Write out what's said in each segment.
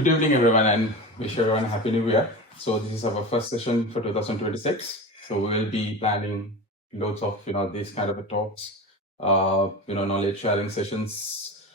Good evening, everyone, and wish everyone a happy new year. So this is our first session for 2026. So we will be planning loads of these kind of talks, knowledge sharing sessions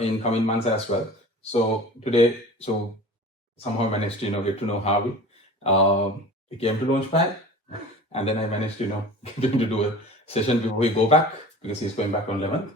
in coming months as well. So today, somehow I managed to get to know Harvey. He came to Launchpad, and then I managed to get him to do a session before we go back because he's going back on 11th.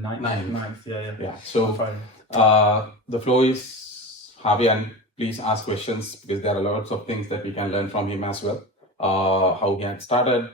Ninth, yeah. So the flow is Harvey, and please ask questions because there are lots of things that we can learn from him as well. How he had started,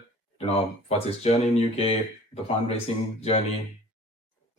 what's his journey in UK, the fundraising journey.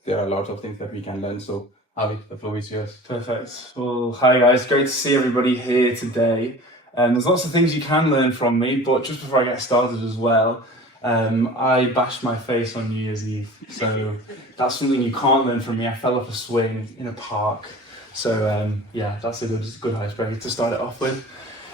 There are lots of things that we can learn. So Harvey, the flow is yours. Perfect. Well, hi guys, great to see everybody here today. There's lots of things you can learn from me, but just before I get started as well, I bashed my face on New Year's Eve, so that's something you can't learn from me. I fell off a swing in a park, so that's a good icebreaker to start it off with.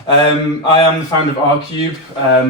I am the founder of Arcube,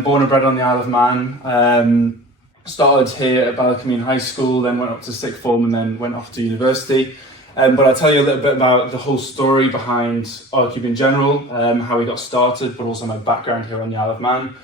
born and bred on the Isle of Man. Started here at Ballycombe High School, then went up to sixth form and then went off to university. But I'll tell you a little bit about the whole story behind Arcube in general, how we got started, but also my background here on the Isle of Man.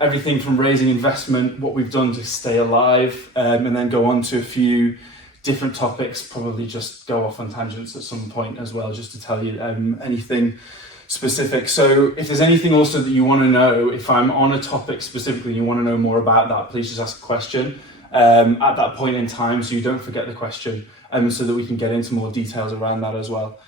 Everything from raising investment, what we've done to stay alive, and then go on to a few different topics, probably just go off on tangents at some point as well, just to tell you anything specific. So if there's anything also that you want to know, if I'm on a topic specifically and you want to know more about that, please just ask a question at that point in time so you don't forget the question, so that we can get into more details around that as well.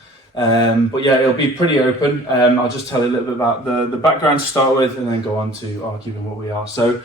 But yeah, it'll be pretty open. I'll just tell you a little bit about the background to start with and then go on to Arcube and what we are. So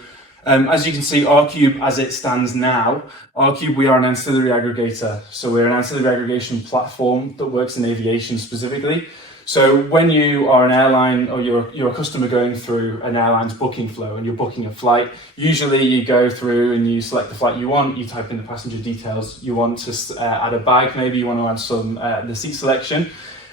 as you can see, Arcube as it stands now, Arcube, we are an ancillary aggregator. So we're an ancillary aggregation platform that works in aviation specifically. So when you are an airline or you're a customer going through an airline's booking flow and you're booking a flight, usually you go through and you select the flight you want, you type in the passenger details, you want to add a bag, maybe you want to add some the seat selection,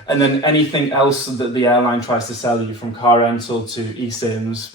and then anything else that the airline tries to sell you, from car rental to eSIMs,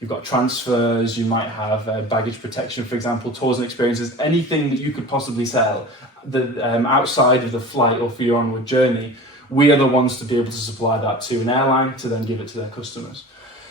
you've got transfers, you might have baggage protection, for example, tours and experiences, anything that you could possibly sell that outside of the flight or for your onward journey. We are the ones to be able to supply that to an airline to then give it to their customers.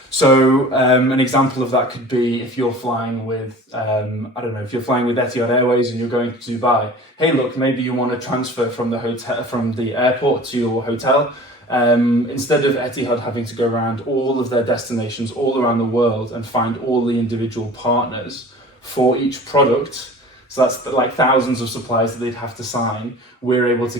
So an example of that could be if you're flying with, if you're flying with Etihad Airways and you're going to Dubai. Hey, look, maybe you want to transfer from the airport to your hotel. Instead of Etihad having to go around all of their destinations all around the world and find all the individual partners for each product, so that's like thousands of suppliers that they'd have to sign, we're able to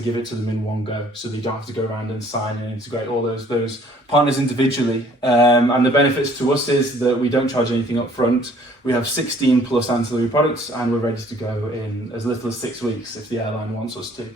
give it to them in one go. So they don't have to go around and sign and integrate all those partners individually. And the benefits to us is that we don't charge anything up front. We have 16 plus ancillary products and we're ready to go in as little as 6 weeks if the airline wants us to.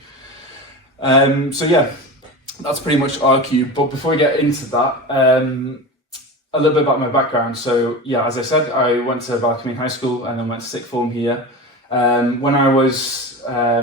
That's pretty much Arcube. But before we get into that, a little bit about my background. So yeah, as I said, I went to Ballycombe High School and then went to sixth form here. When I was, I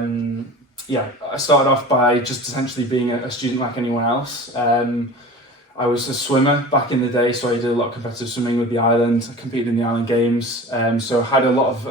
started off by just essentially being a student like anyone else. I was a swimmer back in the day, so I did a lot of competitive swimming with the island. I competed in the island games, so I had a lot of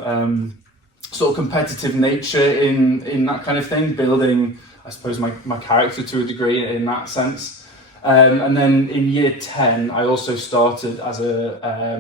sort of competitive nature in that kind of thing, building, I suppose, my character to a degree in that sense. And then in year 10, I also started as a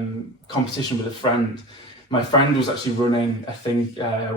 competition with a friend. My friend was actually running a thing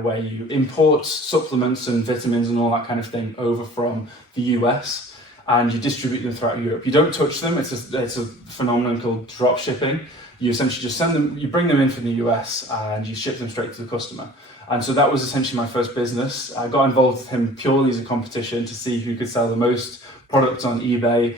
where you import supplements and vitamins and all that kind of thing over from the US and you distribute them throughout Europe. You don't touch them. It's a phenomenon called drop shipping. You essentially just send them, you bring them in from the US and you ship them straight to the customer. And so that was essentially my first business. I got involved with him purely as a competition to see who could sell the most products on eBay.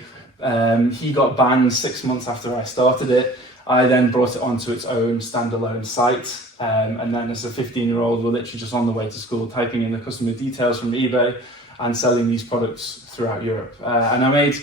He got banned 6 months after I started it. I then brought it onto its own standalone site, and then as a 15-year-old, we're literally just on the way to school, typing in the customer details from eBay and selling these products throughout Europe. And I made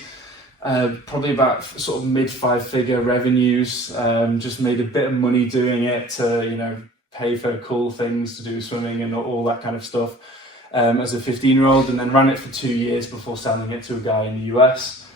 probably about sort of mid-5-figure revenues, just made a bit of money doing it to, pay for cool things to do, swimming and all that kind of stuff, as a 15-year-old, and then ran it for 2 years before selling it to a guy in the US.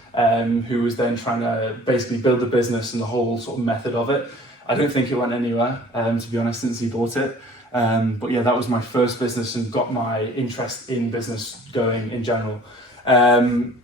Who was then trying to basically build the business and the whole sort of method of it. I don't think it went anywhere, to be honest, since he bought it. But yeah, that was my first business and got my interest in business going in general. And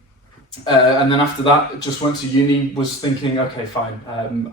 then after that, just went to uni, was thinking, okay, fine,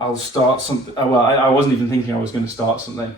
I'll start something. Well, I wasn't even thinking I was going to start something.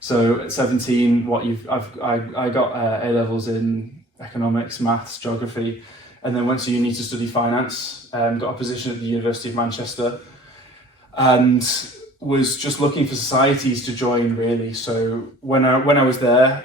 So at 17, I got A-levels in economics, maths, geography, and then went to uni to study finance, got a position at the University of Manchester, and was just looking for societies to join, really. So when I was there,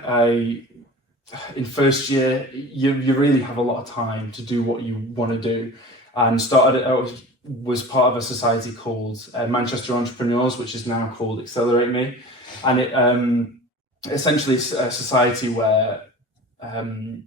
in first year, you really have a lot of time to do what you want to do, and was part of a society called Manchester Entrepreneurs, which is now called Accelerate Me, and it essentially is a society where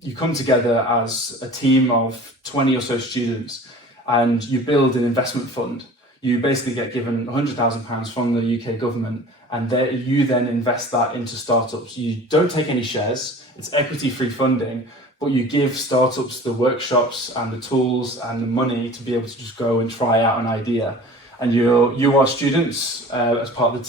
you come together as a team of 20 or so students, and you build an investment fund. You basically get given £100,000 from the UK government, and you then invest that into startups. You don't take any shares, it's equity-free funding, but you give startups the workshops and the tools and the money to be able to just go and try out an idea. And you are students as part of the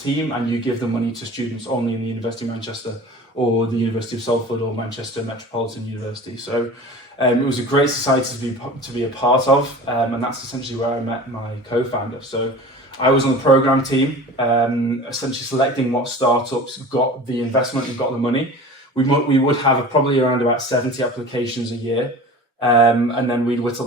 team, and you give the money to students only in the University of Manchester or the University of Salford or Manchester Metropolitan University. So it was a great society to be a part of, and that's essentially where I met my co-founder. So I was on the program team, essentially selecting what startups got the investment and got the money. We would have probably around about 70 applications a year, and then we'd whittle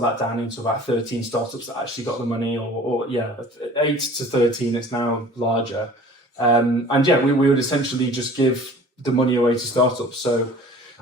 that down into about 13 startups that actually got the money, or 8 to 13. It's now larger, and yeah, we would essentially just give the money away to startups. So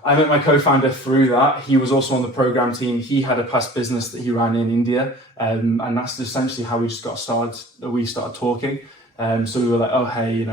I met my co-founder through that. He was also on the program team. He had a past business that he ran in India, and that's essentially how we just got started. We started talking, so we were like, oh hey,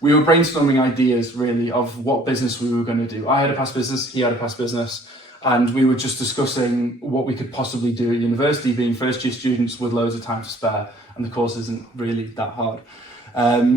we were brainstorming ideas really of what business we were going to do. I had a past business, he had a past business, and we were just discussing what we could possibly do at university, being first year students with loads of time to spare, and the course isn't really that hard.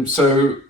So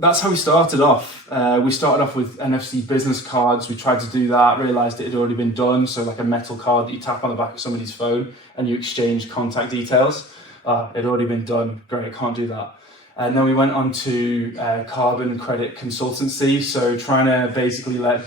that's how we started off. We started off with NFC business cards. We tried to do that, realized it had already been done. So like a metal card that you tap on the back of somebody's phone and you exchange contact details. It had already been done. Great, can't do that. And then we went on to carbon credit consultancy. So trying to basically let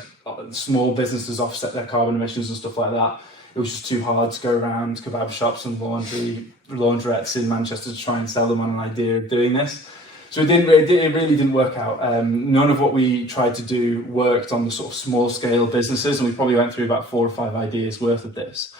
small businesses offset their carbon emissions and stuff like that. It was just too hard to go around kebab shops and laundrettes in Manchester to try and sell them on an idea of doing this. So it really didn't work out. None of what we tried to do worked on the sort of small scale businesses, and we probably went through about 4 or 5 ideas worth of this.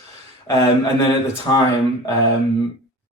And then at the time,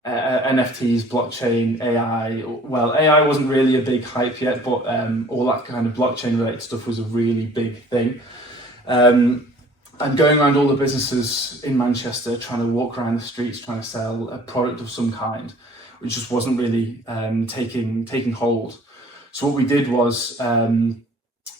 NFTs, blockchain, AI. Well, AI wasn't really a big hype yet, but all that kind of blockchain related stuff was a really big thing. And going around all the businesses in Manchester, trying to walk around the streets, trying to sell a product of some kind, which just wasn't really taking hold. So what we did was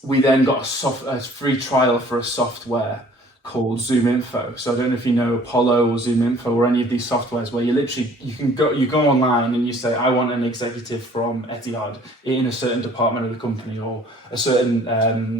we then got a free trial for a software called ZoomInfo. So I don't know if you know Apollo or ZoomInfo or any of these softwares where you go online and you say, I want an executive from Etihad in a certain department of the company, or a certain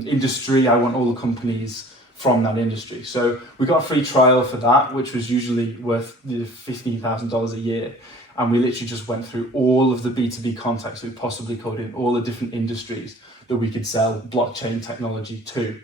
industry. I want all the companies from that industry. So we got a free trial for that, which was usually worth $15,000 a year. And we literally just went through all of the B2B contacts we possibly could in all the different industries that we could sell blockchain technology to.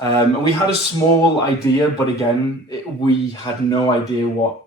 And we had a small idea, but again, we had no idea what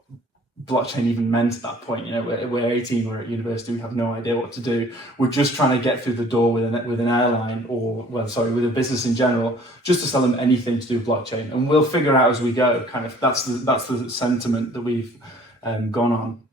blockchain even meant at that point. We're 18, we're at university, we have no idea what to do. We're just trying to get through the door with an airline, with a business in general, just to sell them anything to do with blockchain. And we'll figure out as we go. Kind of that's the sentiment that we've gone on.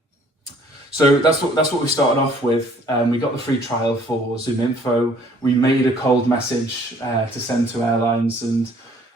So that's what we started off with. We got the free trial for ZoomInfo. We made a cold message to send to airlines, and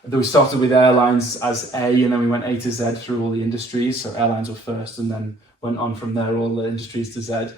we started with airlines as A, and then we went A to Z through all the industries. So airlines were first, and then went on from there, all the industries to Z.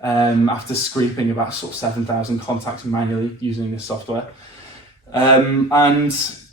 After scraping about sort of 7,000 contacts manually using this software.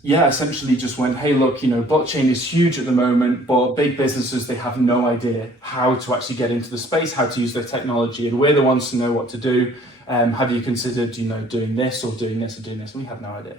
Essentially just went, hey, look, blockchain is huge at the moment, but big businesses, they have no idea how to actually get into the space, how to use their technology, and we're the ones to know what to do. Have you considered, doing this or doing this or doing this? We had no idea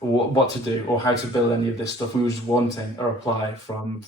what to do or how to build any of this stuff. We were just wanting a reply from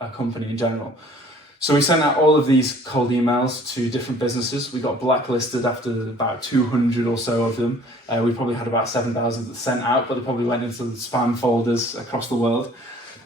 a company in general. So we sent out all of these cold emails to different businesses. We got blacklisted after about 200 or so of them. We probably had about 7,000 that sent out, but they probably went into the spam folders across the world.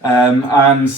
And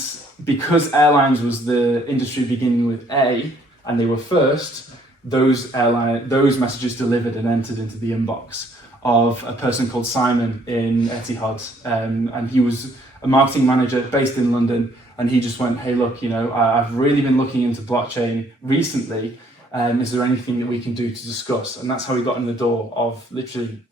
because airlines was the industry beginning with A, and they were first, those messages delivered and entered into the inbox of a person called Simon in Etihad. And he was a marketing manager based in London. And he just went, hey, look, I've really been looking into blockchain recently. Is there anything that we can do to discuss? And that's how we got in the door of literally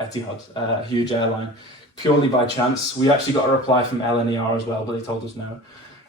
Etihad, a huge airline, purely by chance. We actually got a reply from LNER as well, but they told us no.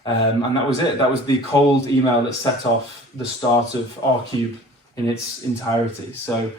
And that was it. That was the cold email that set off the start of Arcube in its entirety. So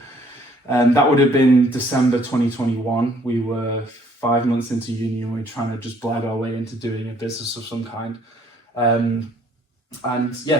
that would have been December 2021. We were 5 months into uni and we were trying to just blag our way into doing a business of some kind. So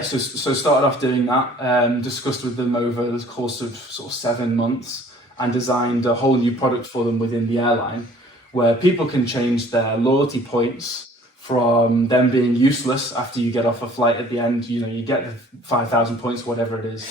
started off doing that, discussed with them over the course of sort of 7 months and designed a whole new product for them within the airline where people can change their loyalty points from them being useless after you get off a flight at the end. You get the 5,000 points, whatever it is,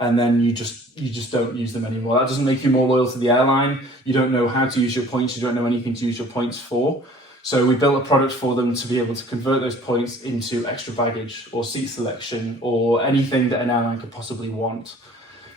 and then you just don't use them anymore. That doesn't make you more loyal to the airline. You don't know how to use your points. You don't know anything to use your points for. So we built a product for them to be able to convert those points into extra baggage or seat selection or anything that an airline could possibly want.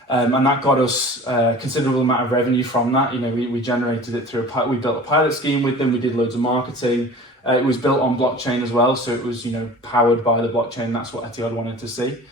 And that got us a considerable amount of revenue from that. We generated it through we built a pilot scheme with them. We did loads of marketing. It was built on blockchain as well. So it was, powered by the blockchain. That's what Etihad wanted to see.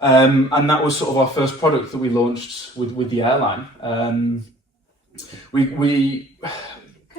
And that was sort of our first product that we launched with the airline. Can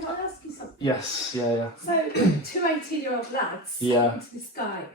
I ask you something? Yes, yeah. So, two 18-year-old lads Yeah. to this guy.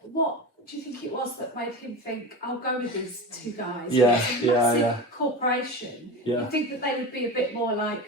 What do you think it was that made him think, I'll go with these two guys? Yeah, It's a massive corporation. Yeah. You think that they would be a bit more like,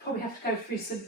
probably have to go through some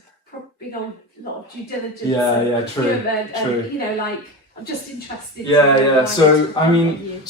big old lot of due diligence. and True. procurement True. And, I'm just interested. to Yeah. know why So it's I mean, you.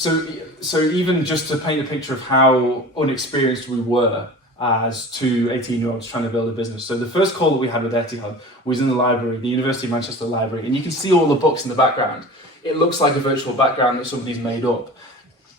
so even just to paint a picture of how unexperienced we were as two 18-year-olds trying to build a business. So the first call that we had with Etihad was in the library, the University of Manchester library, and you can see all the books in the background. It looks like a virtual background that somebody's made up.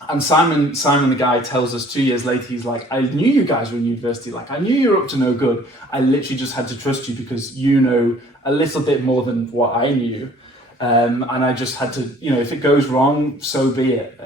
And Simon, the guy, tells us 2 years later, he's like, I knew you guys were in university. Like, I knew you were up to no good. I literally just had to trust you because you know a little bit more than what I knew. And I just had to, if it goes wrong, so be it.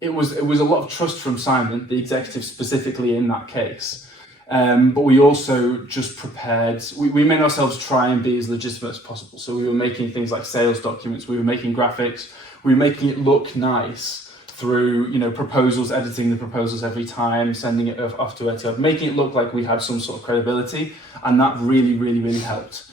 It was a lot of trust from Simon, the executive specifically in that case. But we also just prepared, we made ourselves try and be as legitimate as possible. So we were making things like sales documents, we were making graphics, we were making it look nice through, proposals, editing the proposals every time, sending it off to Etihad, making it look like we had some sort of credibility. And that really, really, really helped.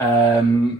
To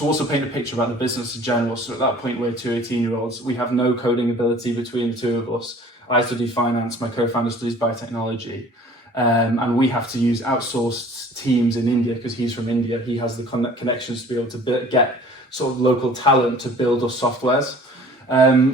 also paint a picture about the business in general. So at that point, we're two 18-year-olds. We have no coding ability between the two of us. I study finance, my co-founder studies biotechnology. And we have to use outsourced teams in India because he's from India. He has the connections to be able to get sort of local talent to build us softwares.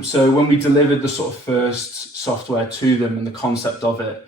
So when we delivered the sort of first software to them and the concept of it,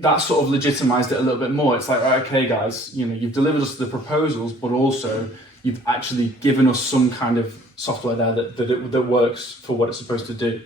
that sort of legitimized it a little bit more. It's like, right, okay, guys, you've delivered us the proposals, but also you've actually given us some kind of software there that works for what it's supposed to do.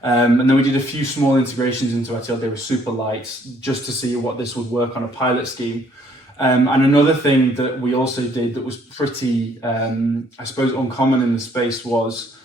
And then we did a few small integrations into Etihad. They were super light, just to see what this would work on a pilot scheme. And another thing that we also did that was pretty, I suppose, uncommon in the space was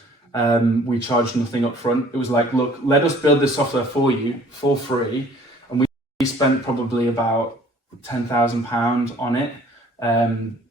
we charged nothing up front. It was like, look, let us build this software for you for free. And we spent probably about £10,000 on it.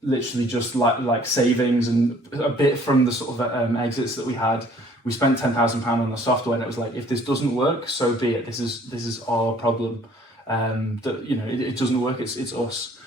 Literally just like savings and a bit from the sort of exits that we had. We spent £10,000 on the software, and it was like, if this doesn't work, so be it. This is our problem. It doesn't work. It's us.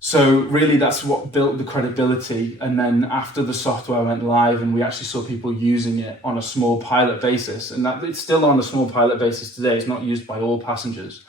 So really, that's what built the credibility. And then after the software went live, and we actually saw people using it on a small pilot basis, and that it's still on a small pilot basis today. It's not used by all passengers.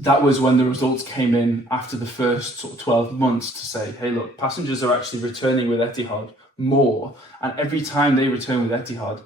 That was when the results came in after the first sort of 12 months to say, hey, look, passengers are actually returning with Etihad more. And every time they return with Etihad,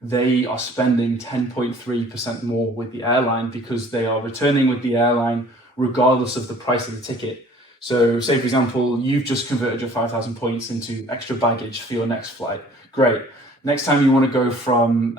they are spending 10.3% more with the airline because they are returning with the airline regardless of the price of the ticket. So say, for example, you've just converted your 5,000 points into extra baggage for your next flight. Great. Next time you want to go from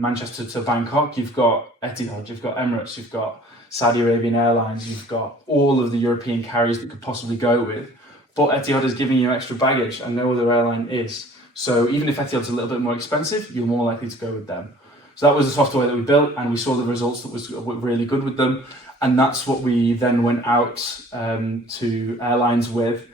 Manchester to Bangkok, you've got Etihad, you've got Emirates, you've got Saudi Arabian Airlines, you've got all of the European carriers that could possibly go with. But Etihad is giving you extra baggage and no other airline is. So even if Etihad's a little bit more expensive, you're more likely to go with them. So that was the software that we built, and we saw the results that were really good with them. And that's what we then went out to airlines with.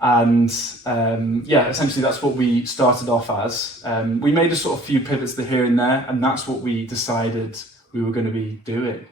And essentially that's what we started off as. We made a sort of few pivots here and there, and that's what we decided we were going to be doing.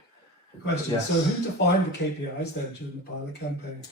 Good question. Yes. So who defined the KPIs then during the pilot campaign?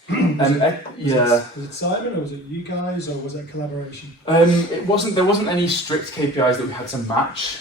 Was it Simon, or was it you guys, or was it a collaboration? There wasn't any strict KPIs that we had to match.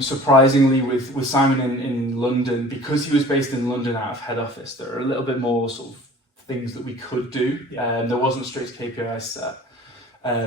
Surprisingly, with Simon in London, because he was based in London out of head office, there are a little bit more sort of things that we could do. There wasn't strict KPIs set.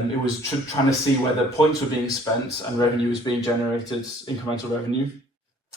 It was trying to see whether points were being spent and revenue was being generated, incremental revenue.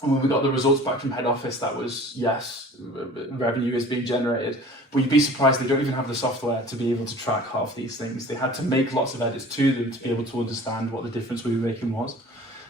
And when we got the results back from head office, that was, yes, revenue is being generated. But you'd be surprised they don't even have the software to be able to track half these things. They had to make lots of edits to them to be able to understand what the difference we were making was.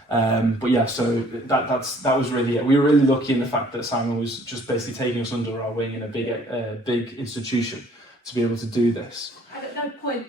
But yeah, so that was really it. We were really lucky in the fact that Simon was just basically taking us under our wing in a big institution to be able to do this. And at no point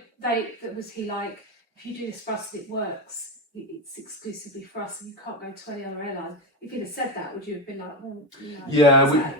was he like, if you do this for us and it works, it's exclusively for us and you can't go to any other airline. If you'd have said that, would you have been like, well,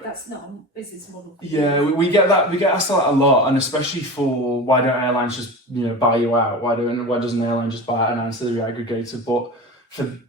that's not a business model? Yeah, we get that. We get asked that a lot, and especially for why don't airlines just buy you out? Why doesn't an airline just buy an ancillary aggregator? But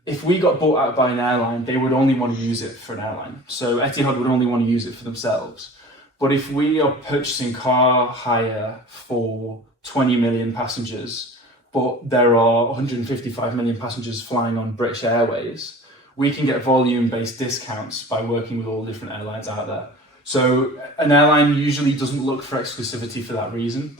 if we got bought out by an airline, they would only want to use it for an airline. So Etihad would only want to use it for themselves. But if we are purchasing car hire for 20 million passengers, but there are 155 million passengers flying on British Airways, we can get volume-based discounts by working with all different airlines out there. So an airline usually doesn't look for exclusivity for that reason,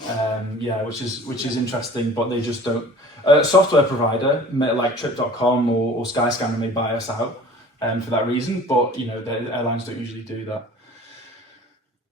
which is interesting, but they just don't. A software provider like Trip.com or Skyscanner may buy us out for that reason, but the airlines don't usually do that.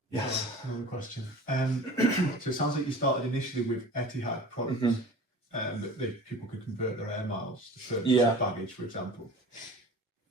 Yes. Another question. So it sounds like you started initially with Etihad products. Mm-hmm. That people could convert their air miles to baggage, for example.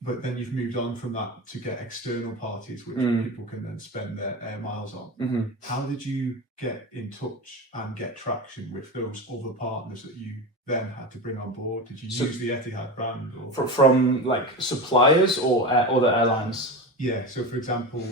But then you've moved on from that to get external parties, which people can then spend their air miles on. Mm-hmm. How did you get in touch and get traction with those other partners that you then had to bring on board? Did you use the Etihad brand? Or from like suppliers or other airlines? Yeah, so for example,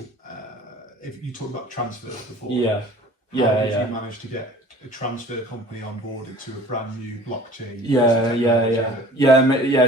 if you talked about transfers before. How did you manage to get a transfer company onboarded to a brand new blockchain?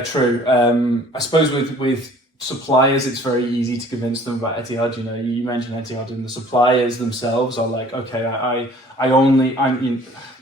True. I suppose with suppliers, it's very easy to convince them about Etihad. You mentioned Etihad, and the suppliers themselves are like, okay,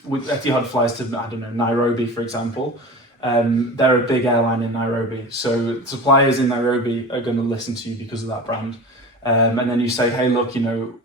with Etihad flies to, Nairobi, for example. They're a big airline in Nairobi, so suppliers in Nairobi are going to listen to you because of that brand. And then you say, hey, look,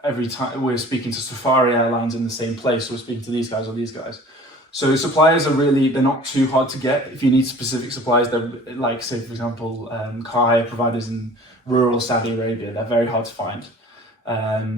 every time we're speaking to Safari Airlines in the same place, we're speaking to these guys or these guys. So suppliers they're not too hard to get. If you need specific suppliers, they're like, say, for example, car hire providers in rural Saudi Arabia, they're very hard to find.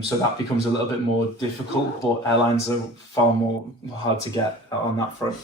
So that becomes a little bit more difficult, but airlines are far more hard to get on that front.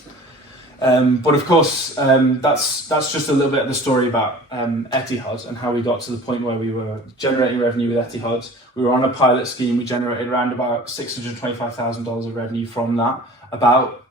But of course, that's just a little bit of the story about Etihad and how we got to the point where we were generating revenue with Etihad. We were on a pilot scheme. We generated around about $625,000 of revenue from that. About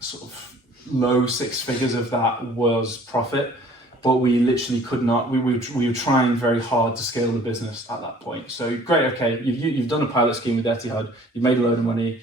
sort of low six figures of that was profit, but we literally could not. We were trying very hard to scale the business at that point. So great, okay, you've done a pilot scheme with Etihad. You've made a load of money.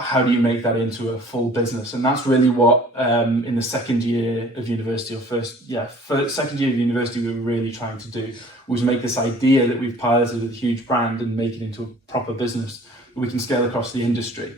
How do you make that into a full business? And that's really what in the second year of university second year of university we were really trying to do, was make this idea that we've piloted with a huge brand and make it into a proper business that we can scale across the industry.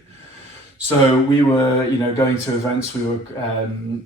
So we were, going to events, we were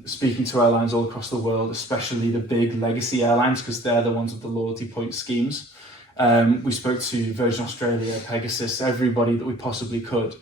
speaking to airlines all across the world, especially the big legacy airlines, because they're the ones with the loyalty point schemes. We spoke to Virgin Australia, Pegasus, everybody that we possibly could.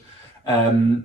And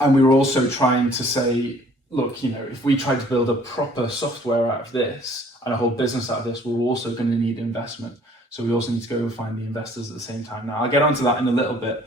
we were also trying to say, look, if we try to build a proper software out of this and a whole business out of this, we're also going to need investment. So we also need to go and find the investors at the same time. Now, I'll get onto that in a little bit.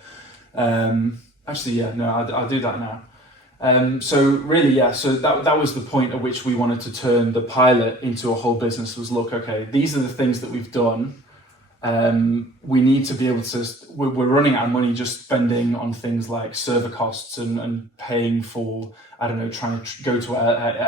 I'll do that now. So really, yeah, so that was the point at which we wanted to turn the pilot into a whole business. Was look, okay, these are the things that we've done. We need to be able to, we're running out of money just spending on things like server costs and paying for, I don't know, trying to go to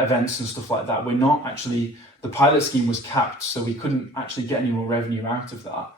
events and stuff like that. We're not actually, the pilot scheme was capped, so we couldn't actually get any more revenue out of that.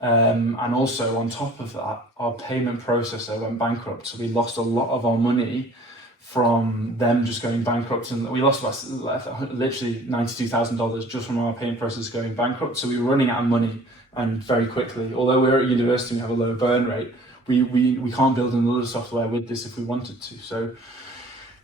And also on top of that, our payment processor went bankrupt. So we lost a lot of our money from them just going bankrupt. And we lost literally $92,000 just from our payment processor going bankrupt. So we were running out of money, and very quickly. Although we're at university and we have a low burn rate, we can't build another software with this if we wanted to. So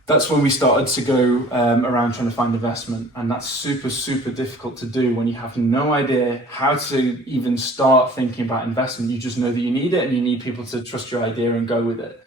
that's when we started to go around trying to find investment, and that's super, super difficult to do when you have no idea how to even start thinking about investment. You just know that you need it and you need people to trust your idea and go with it.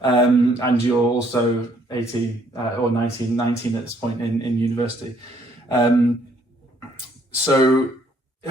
And you're also 18 or 19 at this point in university. So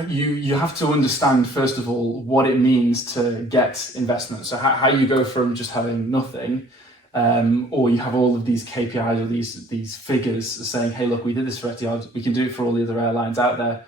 you have to understand, first of all, what it means to get investment. So how you go from just having nothing, or you have all of these KPIs or these figures saying, hey, look, we did this for Etihad, we can do it for all the other airlines out there,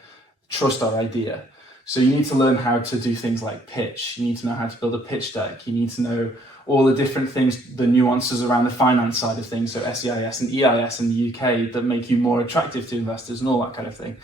trust our idea. So you need to learn how to do things like pitch. You need to know how to build a pitch deck. You need to know all the different things, the nuances around the finance side of things, so SEIS and EIS in the UK, that make you more attractive to investors and all that kind of thing.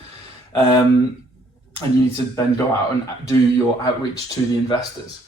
And you need to then go out and do your outreach to the investors.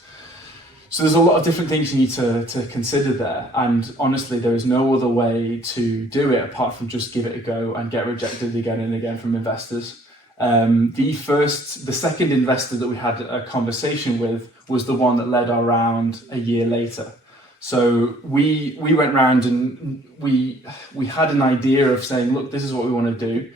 So there's a lot of different things you need to consider there. And honestly, there is no other way to do it apart from just give it a go and get rejected again and again from investors. The second investor that we had a conversation with was the one that led our round a year later. So we went round and we had an idea of saying, look, this is what we want to do.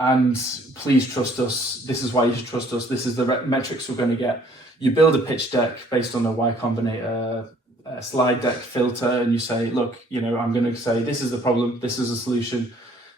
And please trust us. This is why you should trust us. This is the metrics we're going to get. You build a pitch deck based on a Y Combinator slide deck filter, and you say, look, I'm going to say, this is the problem, this is the solution,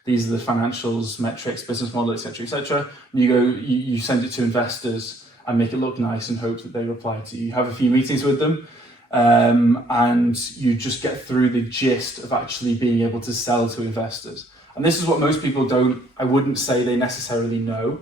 these are the financials, metrics, business model, etc., etc. And you send it to investors and make it look nice and hope that they reply to you. You have a few meetings with them, and you just get through the gist of actually being able to sell to investors. And this is what most people I wouldn't say they necessarily know,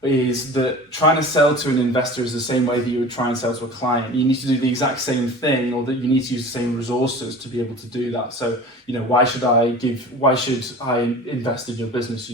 is that trying to sell to an investor is the same way that you would try and sell to a client. You need to do the exact same thing, or that you need to use the same resources to be able to do that. So, why should I invest in your business?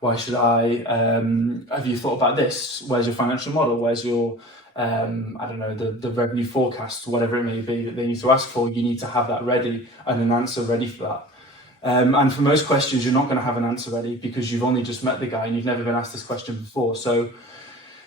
Why should I, have you thought about this? Where's your financial model? Where's your, the revenue forecast, whatever it may be that they need to ask for? You need to have that ready and an answer ready for that. And for most questions, you're not going to have an answer ready because you've only just met the guy and you've never been asked this question before. So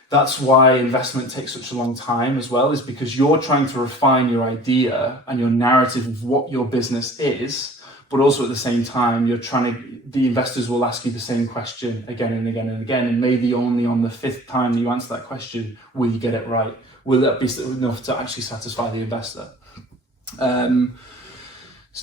that's why investment takes such a long time as well, is because you're trying to refine your idea and your narrative of what your business is, but also at the same time, the investors will ask you the same question again and again and again. And maybe only on the fifth time that you answer that question, will you get it right? Will that be enough to actually satisfy the investor?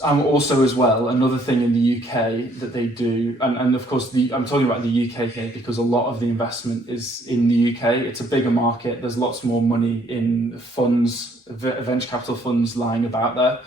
Also as well, another thing in the UK that they do, and of course I'm talking about the UK here because a lot of the investment is in the UK. It's a bigger market. There's lots more money in funds, venture capital funds lying about there.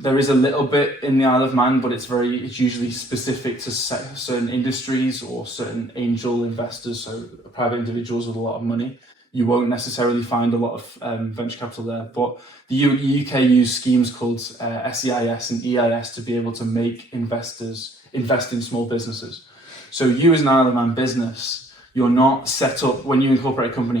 There is a little bit in the Isle of Man, but it's usually specific to certain industries or certain angel investors, so private individuals with a lot of money. You won't necessarily find a lot of venture capital there, but the UK use schemes called SEIS and EIS to be able to make investors invest in small businesses. So you as an Isle of Man business, you're not set up, when you incorporate a company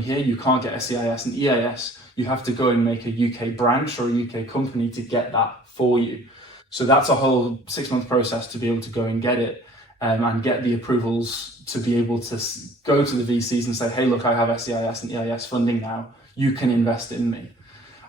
here, you can't get SEIS and EIS. You have to go and make a UK branch or a UK company to get that for you. So that's a whole 6-month process to be able to go and get it. And get the approvals to be able to go to the VCs and say, hey, look, I have SEIS and EIS funding now. You can invest in me.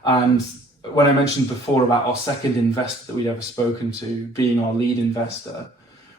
And when I mentioned before about our second investor that we'd ever spoken to being our lead investor,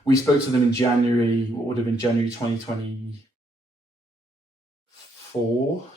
we spoke to them in January 2024.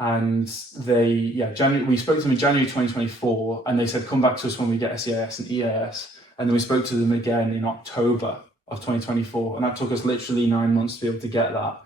And we spoke to them in January 2024, and they said, come back to us when we get SEIS and EIS. And then we spoke to them again in October of 2024. And that took us literally 9 months to be able to get that.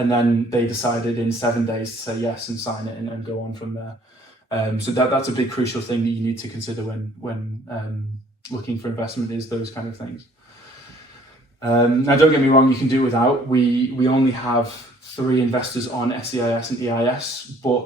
and then they decided in 7 days to say yes and sign it and go on from there. So that's a big crucial thing that you need to consider when looking for investment, is those kind of things. Now, don't get me wrong, you can do without. We only have 3 investors on SEIS and EIS, but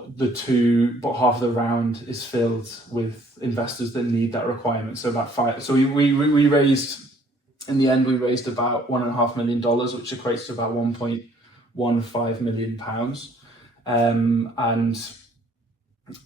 half of the round is filled with investors that need that requirement. So about 5. So we raised, in the end, we raised about $1.5 million, which equates to about £1.15 million, and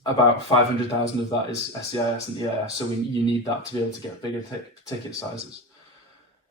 about 500,000 of that is SEIS and EIS. So you need that to be able to get bigger ticket sizes.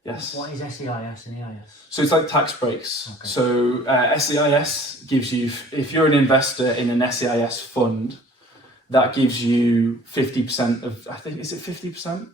Yes. What is SEIS and EIS? So it's like tax breaks. Okay. So SEIS gives you, if you're an investor in an SEIS fund, that gives you 50% of, I think, is it 50%?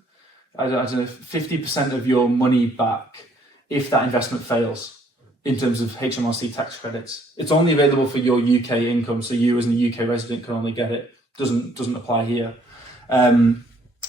I don't know, 50% of your money back if that investment fails in terms of HMRC tax credits. It's only available for your UK income, so you as a UK resident can only get it. Doesn't apply here.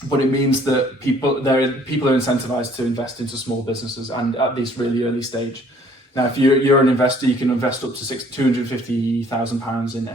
But it means that people are incentivized to invest into small businesses, and at this really early stage. Now, if you're an investor, you can invest up to £250,000 in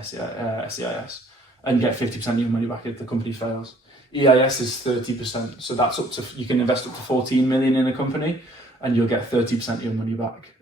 SEIS and get 50% of your money back if the company fails. EIS is 30%, so that's you can invest up to 14 million in a company, and you'll get 30% of your money back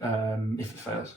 if it fails.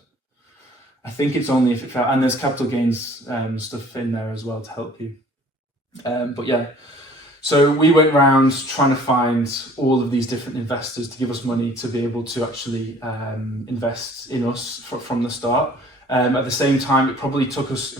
I think it's only if it fails, and there's capital gains stuff in there as well to help you. But yeah. So we went around trying to find all of these different investors to give us money to be able to actually invest in us from the start. At the same time, it probably took us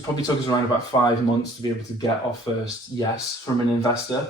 around about 5 months to be able to get our first yes from an investor.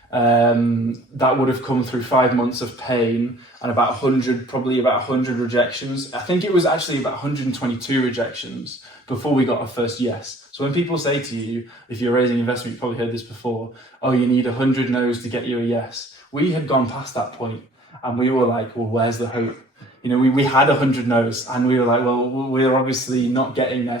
That would have come through 5 months of pain and about 100 rejections. I think it was actually about 122 rejections before we got our first yes. So when people say to you, if you're raising investment, you've probably heard this before, oh, you need 100 no's to get you a yes. We had gone past that point and we were like, well, where's the hope? You know, we had 100 no's and we were like, well, we're obviously not getting there.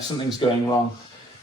Something's going wrong.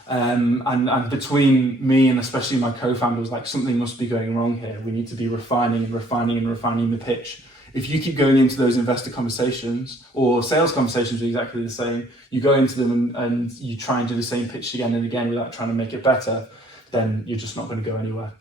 And between me and especially my co-founder was like, something must be going wrong here. We need to be refining the pitch. If you keep going into those investor conversations or sales conversations are exactly the same, you go into them and you try and do the same pitch again and again without trying to make it better, then you're just not going to go anywhere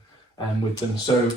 with them. So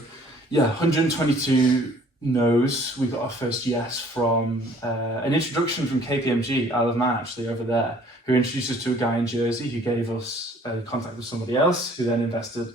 yeah, 122 no's. We got our first yes from an introduction from KPMG, Isle of Man, actually over there, who introduced us to a guy in Jersey who gave us a contact with somebody else who then invested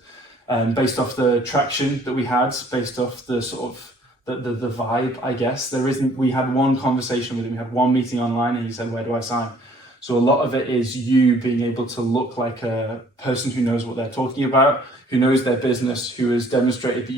based off the traction that we had, based off the sort of the vibe, I guess. We had one conversation with him, we had one meeting online and he said, where do I sign? So a lot of it is you being able to look like a person who knows what they're talking about, who knows their business, who has demonstrated that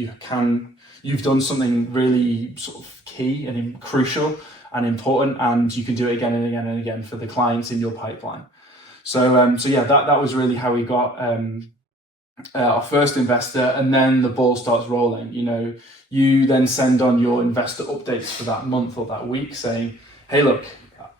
you've done something really sort of key and crucial and important, and you can do it again and again and again for the clients in your pipeline. So yeah, that was really how we got our first investor, and then the ball starts rolling. You know, you then send on your investor updates for that month or that week saying, hey, look,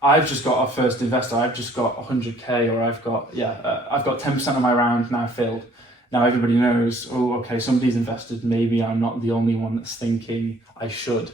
I've just got our first investor, I've just got 100K, or I've got 10% of my round now filled. Now everybody knows, oh, okay, somebody's invested, maybe I'm not the only one that's thinking I should.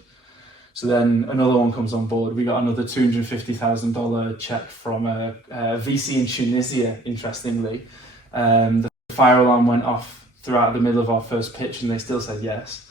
So then another one comes on board. We got another $250,000 check from a VC in Tunisia, interestingly. The fire alarm went off throughout the middle of our first pitch and they still said yes.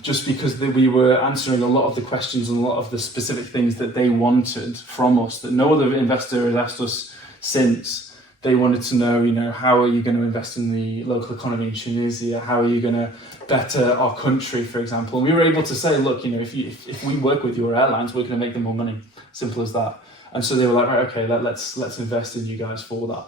Just because we were answering a lot of the questions and a lot of the specific things that they wanted from us that no other investor has asked us since. They wanted to know, you know, how are you going to invest in the local economy in Tunisia? How are you going to better our country, for example? And we were able to say, look, you know, if we work with your airlines, we're going to make them more money. Simple as that. And so they were like, right, okay, let's invest in you guys for that.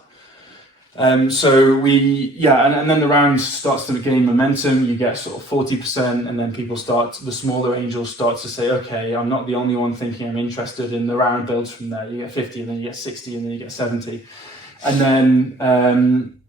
And then the round starts to gain momentum. You get sort of 40%, and then the smaller angels start to say, okay, I'm not the only one thinking I'm interested, and the round builds from there. You get 50, and then you get 60, and then you get 70. And then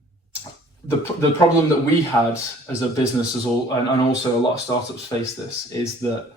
the problem that we had as a business, and also a lot of startups face this, is that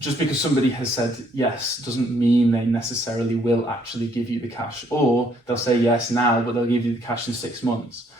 just because somebody has said yes doesn't mean they necessarily will actually give you the cash, or they'll say yes now, but they'll give you the cash in 6 months.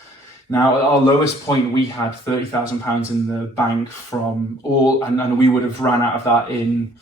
Now, at our lowest point, we had £30,000 in the bank from and we would have ran out of that in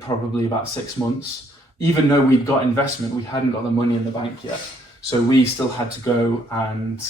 probably about 6 months. even though we'd got investment, we hadn't got the money in the bank yet. So we still had to go and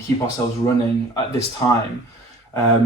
keep ourselves running at this time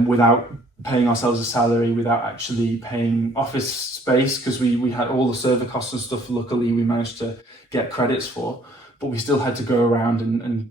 without paying ourselves a salary, without actually paying office space, because we had all the server costs and stuff. Luckily, we managed to get credits for, but we still had to go around and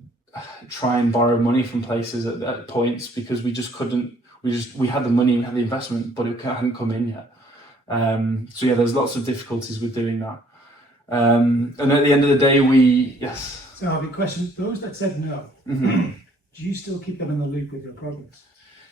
try and borrow money from places at points, because we just couldn't. We had the money, we had the investment, but it hadn't come in yet. So yeah, there's lots of difficulties with doing that. And at the end of the day, yes. So Harvey, question, those that said no, Mm-hmm. do you still keep them in the loop with your progress?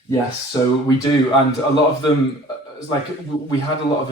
Yes, so we do, and a lot of them, like we had a lot of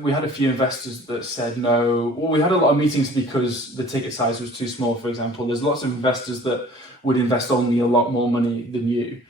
we had a few investors that said no. Well, we had a lot of meetings because the ticket size was too small, for example. There's lots of investors that would invest only a lot more money than you.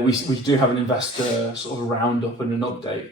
We do have an investor sort of roundup and an update.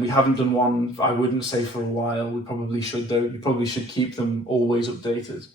We haven't done one, I wouldn't say, for a while. We probably should, though. We probably should keep them always updated,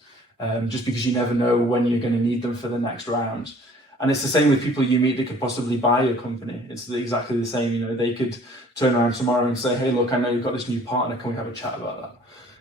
just because you never know when you're going to need them for the next round. And it's the same with people you meet that could possibly buy your company. It's exactly the same. You know, they could turn around tomorrow and say, hey, look, I know you've got this new partner. Can we have a chat about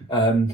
that?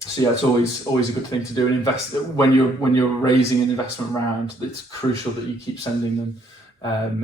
So yeah, it's always a good thing to do. And invest when you're raising an investment round. It's crucial that you keep sending them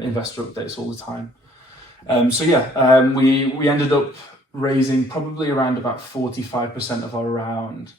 investor updates all the time. So yeah, we ended up raising probably around about 45% of our round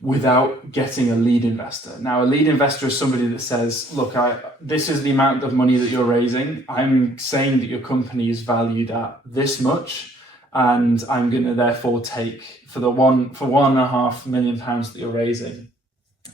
without getting a lead investor. Now, a lead investor is somebody that says, look, this is the amount of money that you're raising. I'm saying that your company is valued at this much, and I'm going to therefore take, for £1.5 million that you're raising,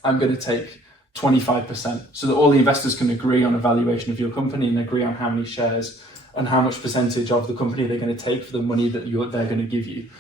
I'm going to take 25%, so that all the investors can agree on a valuation of your company and agree on how many shares and how much percentage of the company they're going to take for the money that they're going to give you.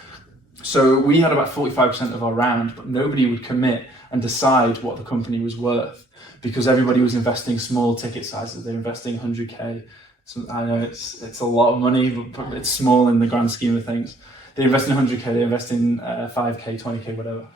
So we had about 45% of our round, but nobody would commit and decide what the company was worth, because everybody was investing small ticket sizes. They're investing 100k. So I know it's a lot of money, but it's small in the grand scheme of things. They invest in 100k, they invest in 5k, 20k, whatever.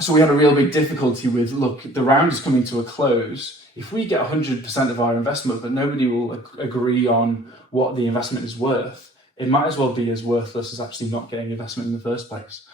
So we had a real big difficulty with, look, the round is coming to a close. If we get 100% of our investment, but nobody will agree on what the investment is worth, it might as well be as worthless as actually not getting investment in the first place.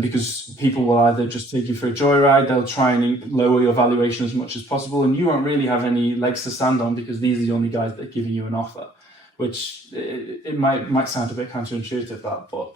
Because people will either just take you for a joyride, they'll try and lower your valuation as much as possible, and you won't really have any legs to stand on because these are the only guys that are giving you an offer, which it might sound a bit counterintuitive, that, but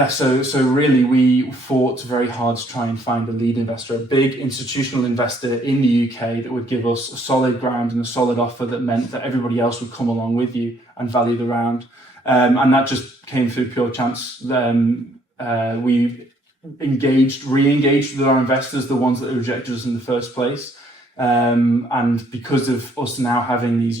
so really we fought very hard to try and find a lead investor, a big institutional investor in the UK that would give us a solid ground and a solid offer that meant that everybody else would come along with you and value the round. And that just came through pure chance. We re-engaged with our investors, the ones that rejected us in the first place. And because of us now having these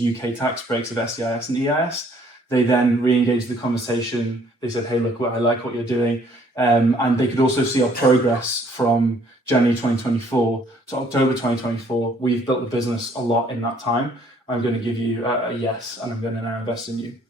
UK tax breaks of SEIS and EIS, they then re-engaged the conversation. They said, hey, look, I like what you're doing. And they could also see our progress from January 2024 to October 2024. We've built the business a lot in that time. I'm going to give you a yes, and I'm going to now invest in you.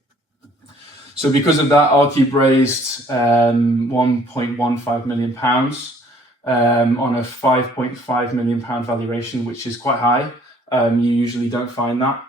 So because of that, Arcube raised £1.15 million on a £5.5 million valuation, which is quite high. You usually don't find that.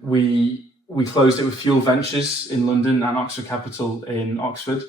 We closed it with Fuel Ventures in London and Oxford Capital in Oxford,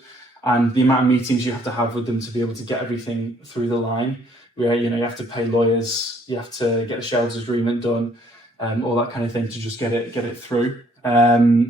and the amount of meetings you have to have with them to be able to get everything through the line, where you have to pay lawyers, you have to get a shareholders agreement done, all that kind of thing to just get it through. And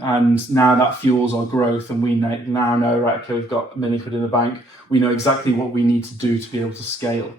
now that fuels our growth, and we now know, right, okay, we've got £1 million in the bank. We know exactly what we need to do to be able to scale.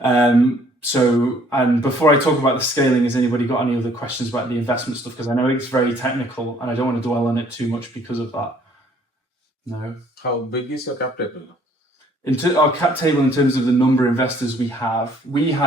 And before I talk about the scaling, has anybody got any other questions about the investment stuff? Because I know it's very technical and I don't want to dwell on it too much because of that. No. How big is your cap table? Our cap table, in terms of the number of investors we had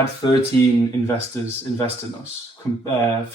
13 investors invest in us. We had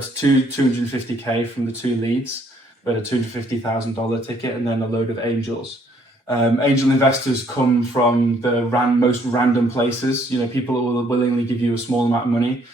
250k from the two leads. We had a $250,000 ticket, and then a load of angels. Angel investors come from the most random places. People that will willingly give you a small amount of money.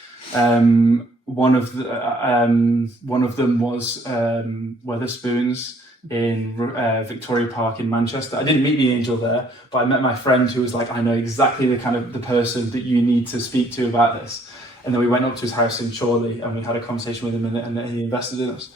One of them was Weatherspoons in Victoria Park in Manchester. I didn't meet the angel there, but I met my friend who was like, I know exactly the person that you need to speak to about this. And then we went up to his house in Chorley and we had a conversation with him, and he invested in us.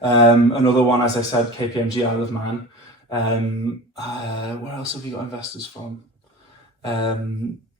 Another one, as I said, KPMG Isle of Man. Where else have we got investors from?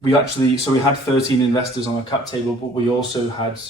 We had 13 investors on our cap table, but we also had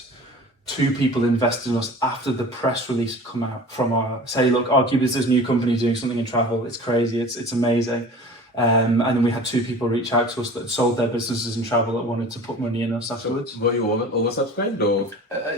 2 people invest in us after the press release had come out from look, Arcube is this new company doing something in travel. It's crazy. It's amazing. And then we had 2 people reach out to us that sold their businesses in travel that wanted to put money in us afterwards. So were you oversubscribed or?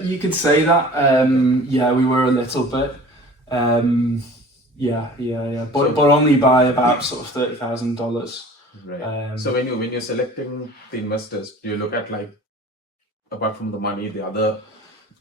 You could say that. Yeah, we were a little bit. But only by about sort of $30,000. Right. So when you're selecting the investors, do you look at, like, apart from the money, the other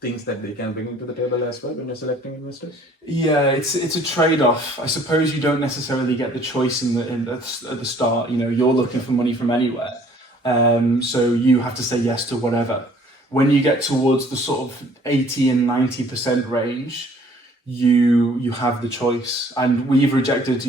things that they can bring to the table as well when you're selecting investors? Yeah, it's a trade-off. I suppose you don't necessarily get the choice at the start. You're looking for money from anywhere, so you have to say yes to whatever. When you get towards the sort of 80 and 90% range, you have the choice. And we've rejected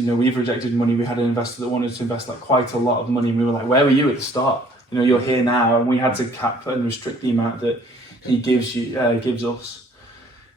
money. We had an investor that wanted to invest like quite a lot of money, and we were like, where were you at the start? You're here now, and we had to cap and restrict the amount that he gives us.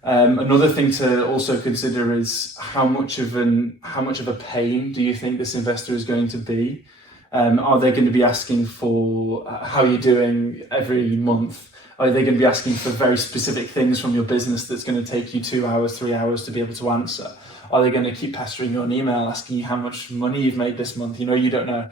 Another thing to also consider is how much of a pain do you think this investor is going to be? Are they going to be asking for how you're doing every month? Are they going to be asking for very specific things from your business that's going to take you 2 hours, 3 hours to be able to answer? Are they going to keep pestering you on email, asking you how much money you've made this month? You don't know.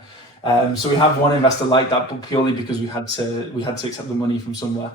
So we have one investor like that, but purely because we had to accept the money from somewhere.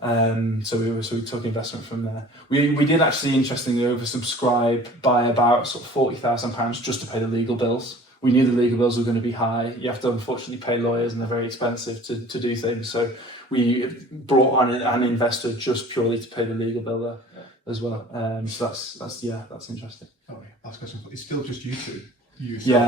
So we took investment from there. We did actually, interestingly, oversubscribe by about sort of £40,000 just to pay the legal bills. We knew the legal bills were going to be high. You have to unfortunately pay lawyers, and they're very expensive to do things. So we brought on an investor just purely to pay the legal bill there as well. So that's interesting. Oh yeah, last question. It's still just you two.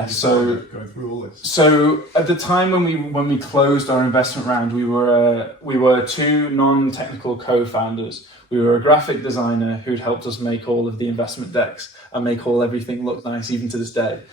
So going through all this. So at the time when we closed our investment round, we were 2 non-technical co-founders. We were a graphic designer who'd helped us make all of the investment decks and make everything look nice, even to this day.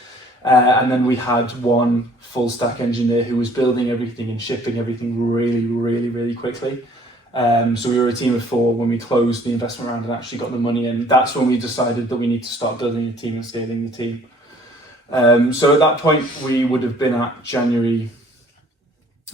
And then we had 1 full stack engineer who was building everything and shipping everything really, really, really quickly. So we were a team of 4 when we closed the investment round and actually got the money in. That's when we decided that we need to start building a team and scaling the team. So at that point, we would have been at January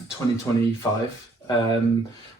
2025.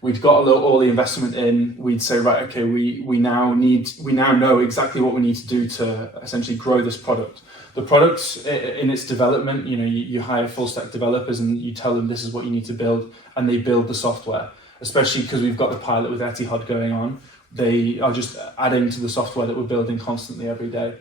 We'd got all the investment in. We'd say, right, okay, we now know exactly what we need to do to essentially grow this product. The product in its development, you hire full stack developers and you tell them this is what you need to build, and they build the software. Especially because we've got the pilot with Etihad going on, they are just adding to the software that we're building constantly every day.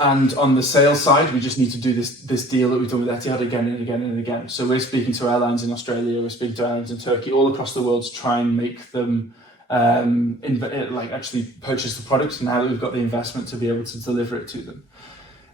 And on the sales side, we just need to do this deal that we've done with Etihad again and again and again. So we're speaking to airlines in Australia, we're speaking to airlines in Turkey, all across the world to try and make them actually purchase the product now that we've got the investment to be able to deliver it to them.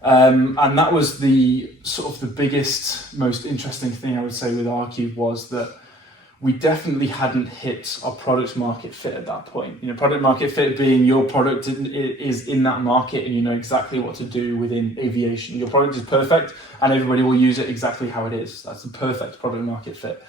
And that was the sort of the biggest, most interesting thing I would say with Arcube, was that we definitely hadn't hit our product market fit at that point. Product market fit being your product is in that market and you know exactly what to do within aviation. Your product is perfect and everybody will use it exactly how it is. That's the perfect product market fit.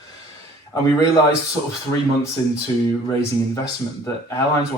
And we realized sort of 3 months into raising investment that airlines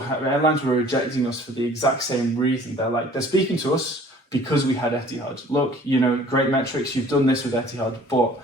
were rejecting us for the exact same reason. They're speaking to us because we had Etihad. Look, great metrics, you've done this with Etihad, but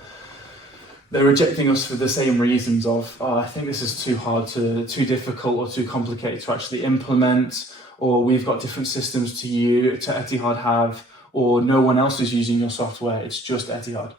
they're rejecting us for the same reasons of, I think this is too hard, too difficult or too complicated to actually implement, or we've got different systems to Etihad have, or no one else is using your software, it's just Etihad.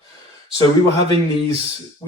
So we were having these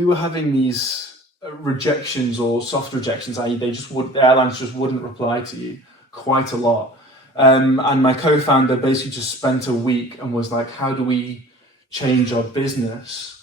rejections or soft rejections, i.e. the airlines just wouldn't reply to you quite a lot. And my co-founder basically just spent a week and was like, how do we change our business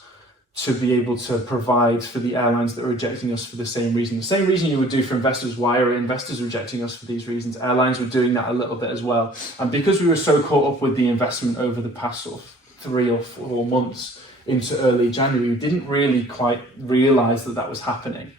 to be able to provide for the airlines that are rejecting us for the same reason? The same reason you would do for investors. Why are investors rejecting us for these reasons? Airlines were doing that a little bit as well. And because we were so caught up with the investment over the past sort of 3 or 4 months into early January, we didn't really quite realize that was happening,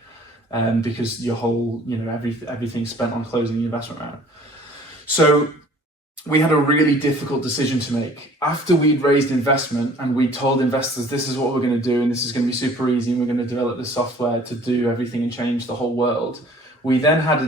because your whole, everything's spent on closing the investment round. So we had a really difficult decision to make. After we'd raised investment and we told investors, this is what we're going to do and this is going to be super easy and we're going to develop this software to do everything and change the whole world, We then had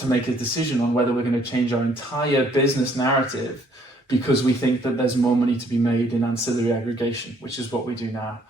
to make a decision on whether we're going to change our entire business narrative because we think that there's more money to be made in ancillary aggregation, which is what we do now.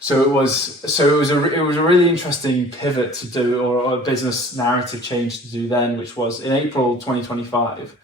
So it was a really interesting pivot to do, or a business narrative change to do then, which was in April 2025.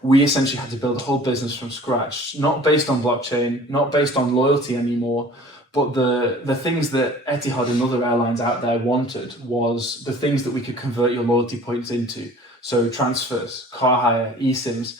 We essentially had to build a whole business from scratch, not based on blockchain, not based on loyalty anymore, but the things that Etihad and other airlines out there wanted was the things that we could convert your loyalty points into. So transfers, car hire, eSIMs.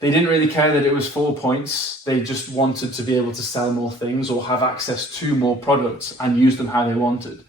They didn't really care that it was 4 points. They just wanted to be able to sell more things or have access to more products and use them how they wanted.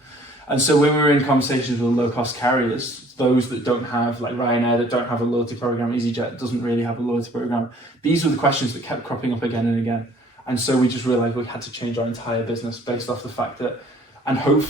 And so when we were in conversations with low-cost carriers, those that don't have, like Ryanair, that don't have a loyalty program, EasyJet doesn't really have a loyalty program, these were the questions that kept cropping up again and again. And so we just realized we had to change our entire business based off the fact that, and hope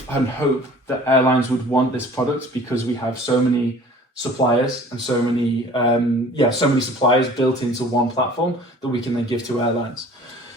that airlines would want this product because we have so many suppliers and so many suppliers built into one platform that we can then give to airlines.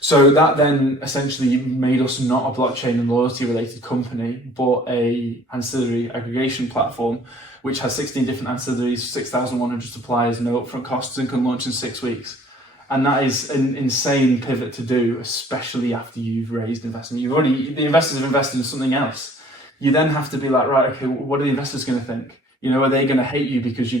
So that then essentially made us not a blockchain and loyalty related company, but a ancillary aggregation platform, which has 16 different ancillaries, 6,100 suppliers, no upfront costs, and can launch in 6 weeks. And that is an insane pivot to do, especially after you've raised investment. The investors have invested in something else. You then have to be like, right, okay, what are the investors going to think? You know, are they going to hate you because you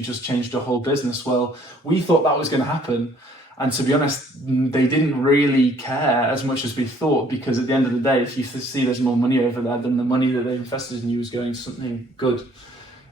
just changed your whole business? Well, we thought that was going to happen. And to be honest, they didn't really care as much as we thought, because at the end of the day, if you see there's more money over there, then the money that they invested in you is going to something good.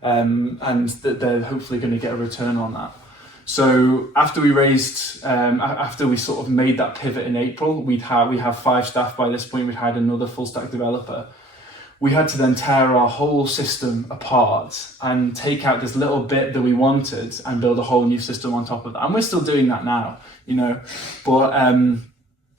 And that they're hopefully going to get a return on that. So after we raised, after we sort of made that pivot in April, we have 5 staff by this point. We'd hired another full stack developer. We had to then tear our whole system apart and take out this little bit that we wanted and build a whole new system on top of that. And we're still doing that now, you know, but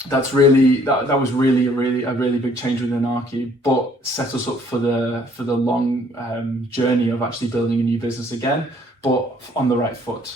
that was really a really big change within Arcube, but set us up for the long journey of actually building a new business again, but on the right foot.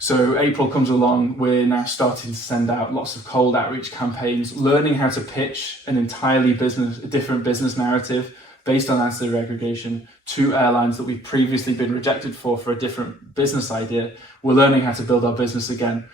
So April comes along, we're now starting to send out lots of cold outreach campaigns, learning how to pitch an entirely different business narrative based on ancillary aggregation to airlines that we've previously been rejected for a different business idea. We're learning how to build our business again.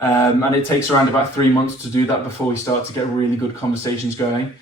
And it takes around about 3 months to do that before we start to get really good conversations going.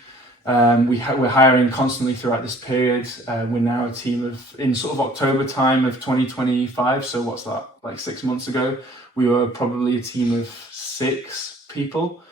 We're hiring constantly throughout this period. We're now a team of, in sort of October time of 2025, so what's that, like 6 months ago, we were probably a team of 6 people.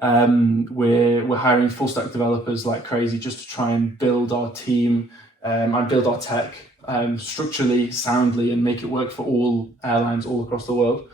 We're hiring full stack developers like crazy just to try and build our team and build our tech structurally, soundly, and make it work for all airlines all across the world.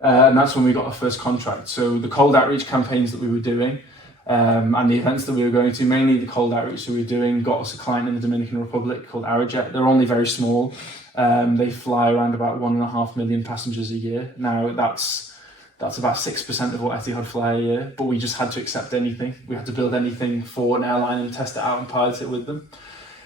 And that's when we got our first contract. So the cold outreach campaigns that we were doing, and the events that we were going to, mainly the cold outreach that we were doing, got us a client in the Dominican Republic called Arajet. They're only very small. They fly around about 1.5 million passengers a year. Now that's about 6% of what Etihad fly a year, but we just had to accept anything. We had to build anything for an airline and test it out and pilot it with them.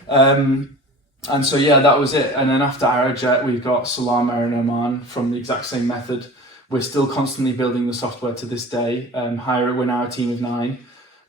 And so, yeah, that was it. And then after Arajet, we got Salam Air and Oman from the exact same method. We're still constantly building the software to this day. We're now a team of 9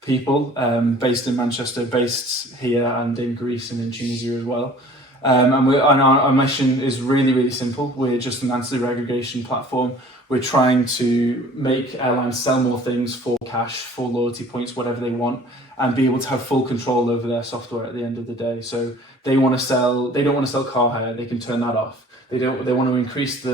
people, based in Manchester, based here and in Greece and in Tunisia as well. And our mission is really, really simple. We're just an ancillary aggregation platform. We're trying to make airlines sell more things for cash, for loyalty points, whatever they want, and be able to have full control over their software at the end of the day. So they don't want to sell car hire, they can turn that off. They want to increase the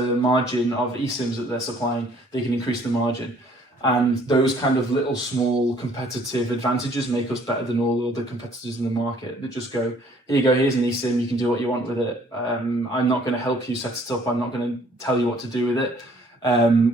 margin of eSIMs that they're supplying, they can increase the margin. And those kind of little small competitive advantages make us better than all other competitors in the market that just go, here you go, here's an eSIM, you can do what you want with it. I'm not going to help you set it up, I'm not going to tell you what to do with it.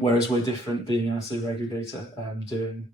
Whereas we're different, being an ancillary aggregator, doing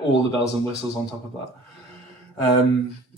all the bells and whistles on top of that.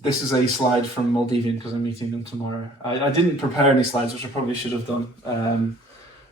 This is a slide from Maldivian because I'm meeting them tomorrow. I didn't prepare any slides, which I probably should have done.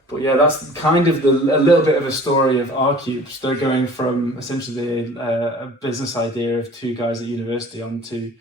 But yeah, that's kind of a little bit of a story of Arcube. So they're going from essentially a business idea of 2 guys at university onto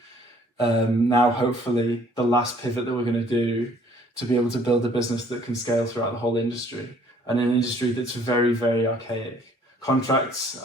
now hopefully the last pivot that we're going to do to be able to build a business that can scale throughout the whole industry, and an industry that's very, very archaic. Contracts,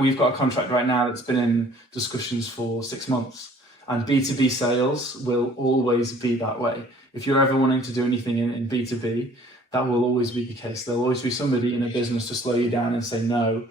we've got a contract right now that's been in discussions for 6 months, and B2B sales will always be that way. if you're ever wanting to do anything in B2B, that will always be the case. There'll always be somebody in a business to slow you down and say no.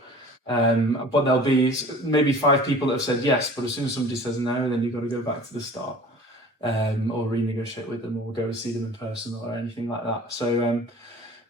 But there'll be maybe 5 people that have said yes, but as soon as somebody says no, then you've got to go back to the start, or renegotiate with them, or go and see them in person, or anything like that. So,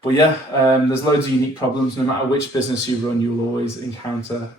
but yeah, there's loads of unique problems. No matter which business you run, you'll always encounter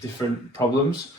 different problems.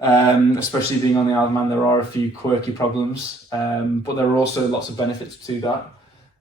Especially being on the Isle of Man, there are a few quirky problems, but there are also lots of benefits to that.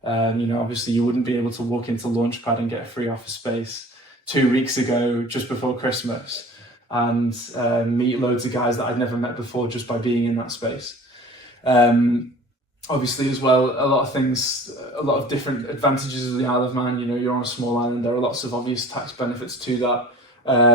Obviously you wouldn't be able to walk into Launchpad and get a free office space 2 weeks ago, just before Christmas, and meet loads of guys that I'd never met before just by being in that space. Obviously as well, a lot of different advantages of the Isle of Man. You're on a small island, there are lots of obvious tax benefits to that.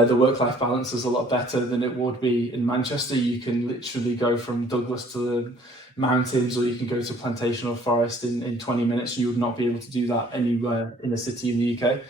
The work-life balance is a lot better than it would be in Manchester. You can literally go from Douglas to the mountains, or you can go to plantation or forest in 20 minutes. You would not be able to do that anywhere in a city in the UK.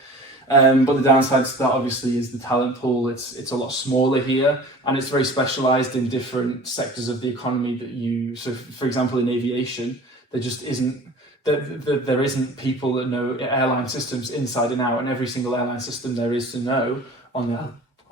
But the downside to that obviously is the talent pool. It's a lot smaller here, and it's very specialised in different sectors of the economy so for example, in aviation, there just isn't, there isn't people that know airline systems inside and out, and every single airline system there is to know on the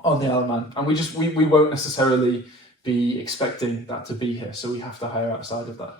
Isle of Man. And we won't necessarily be expecting that to be here, so we have to hire outside of that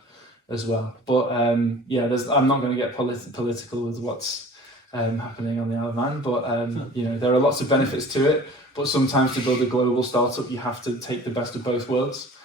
as well. But I'm not going to get political with what's happening on the Isle of Man, but there are lots of benefits to it, but sometimes to build a global startup you have to take the best of both worlds.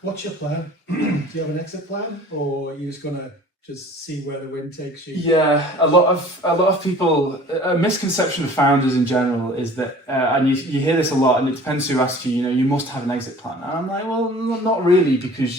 What's your plan? Do you have an exit plan, or are you just going to just see where the wind takes you? A lot of people, a misconception of founders in general is that, and you hear this a lot, and it depends who asks you, you must have an exit plan. And I'm like, well, not really, because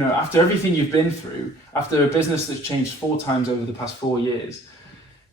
after everything you've been through, after a business that's changed 4 times over the past 4 years,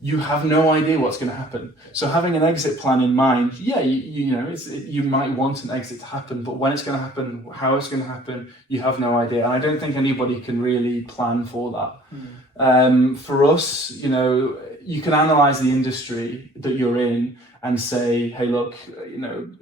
you have no idea what's going to happen. So having an exit plan in mind, you might want an exit to happen, but when it's going to happen, how it's going to happen, you have no idea. And I don't think anybody can really plan for that. For us, you can analyze the industry that you're in and say, hey, look,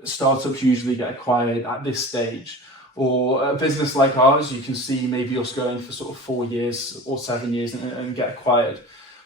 startups usually get acquired at this stage. Or a business like ours, you can see maybe us going for sort of 4 years or 7 years and get acquired.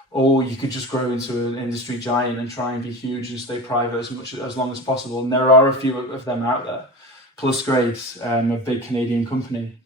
Or you could just grow into an industry giant and try and be huge and stay private as long as possible. And there are a few of them out there. Plusgrade, a big Canadian company,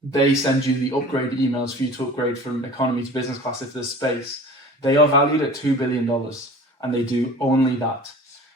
they send you the upgrade emails for you to upgrade from economy to business class if there's space. They are valued at $2 billion, and they do only that.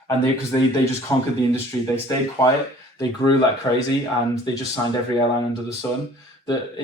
And because they just conquered the industry, they stayed quiet, they grew like crazy, and they just signed every airline under the sun that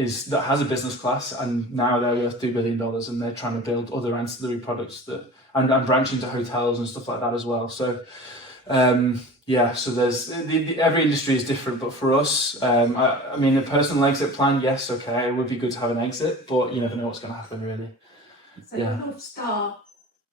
has a business class, and now they're worth $2 billion, and they're trying to build other ancillary products and branch into hotels and stuff like that as well. So so there's every industry is different, but for us, I mean, a personal exit plan, yes, okay, it would be good to have an exit, but you never know what's going to happen really. So your North Star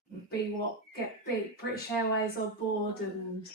would be get British Airways on board and.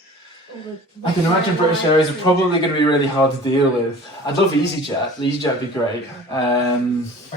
I can imagine British Airways are probably going to be really hard to deal with. I'd love EasyJet. EasyJet would be great. I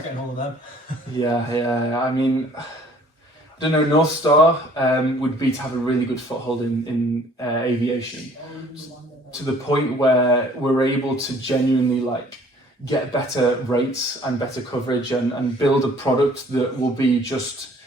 get all of them. I mean, I don't know. North Star would be to have a really good foothold in aviation, to the point where we're able to genuinely get better rates and better coverage and build a product that will be just.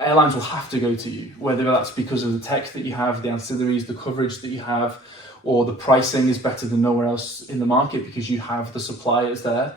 Airlines will have to go to you, whether that's because of the tech that you have, the ancillaries, the coverage that you have, or the pricing is better than nowhere else in the market because you have the suppliers there.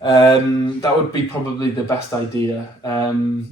That would be probably the best idea.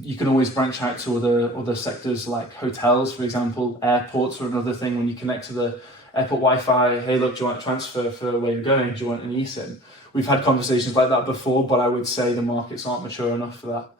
You can always branch out to other sectors like hotels, for example. Airports are another thing. When you connect to the airport Wi-Fi, hey, look, do you want a transfer for where you're going? Do you want an eSIM? We've had conversations like that before, but I would say the markets aren't mature enough for that.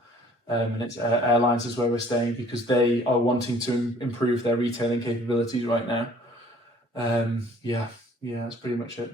And it's airlines is where we're staying because they are wanting to improve their retailing capabilities right now. That's pretty much it.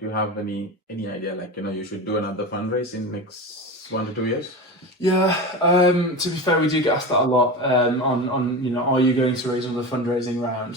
Do you have any idea, you should do another fundraise in next 1 to 2 years? To be fair, we do get asked that a lot on are you going to raise another fundraising round?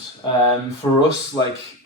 For us,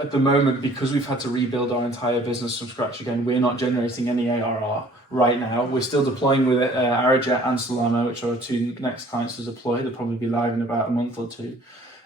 at the moment, because we've had to rebuild our entire business from scratch again, we're not generating any ARR right now. We're still deploying with Arajet and Solano, which are our 2 next clients to deploy. They'll probably be live in about a month or 2.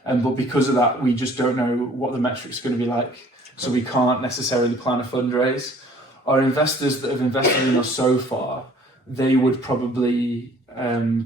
But because of that, we just don't know what the metrics are going to be like. So we can't necessarily plan a fundraise. Our investors that have invested in us so far they would probably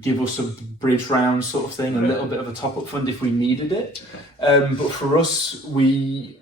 give us a bridge round sort of thing, a little bit of a top-up fund if we needed it. But for us, we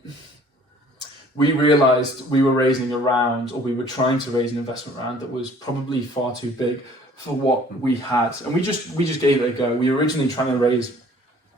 realised we were raising a round, or we were trying to raise an investment round that was probably far too big for what we had, and we just gave it a go. We were originally trying to raise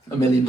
$1 million,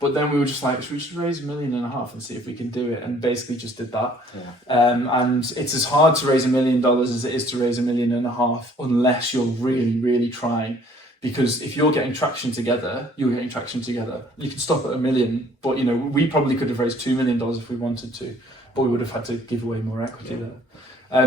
but then we were just like, should we just raise $1.5 million and see if we can do it? And basically just did that. And it's as hard to raise $1 million as it is to raise $1.5 million, unless you're really, really trying. Because if you're getting traction together, you're getting traction together. You can stop at $1 million, but we probably could have raised $2 million if we wanted to, but we would have had to give away more equity there.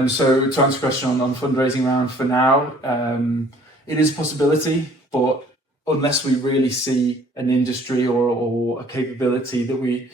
So to answer your question on fundraising round, for now, it is a possibility, but unless we really see an industry or a capability that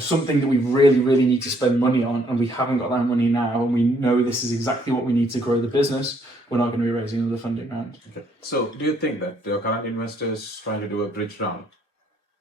something that we really, really need to spend money on, and we haven't got that money now, and we know this is exactly what we need to grow the business, we're not going to be raising another funding round. Okay. So do you think that your current investors trying to do a bridge round?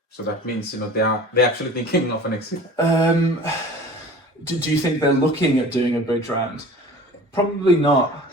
So that means, they're actually thinking of an exit? Do you think they're looking at doing a bridge round? Probably not.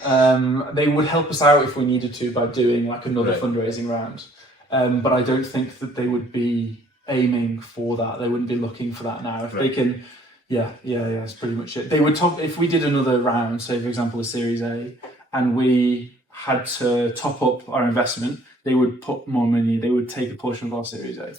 They would help us out if we needed to by doing like another fundraising round. But I don't think that they would be aiming for that. They wouldn't be looking for that now. If they can, that's pretty much it. They would if we did another round, say for example a Series A, and we had to top up our investment, they would put more money. They would take a portion of our Series A,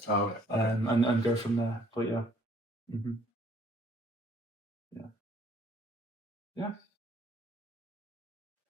and go from there. But yeah.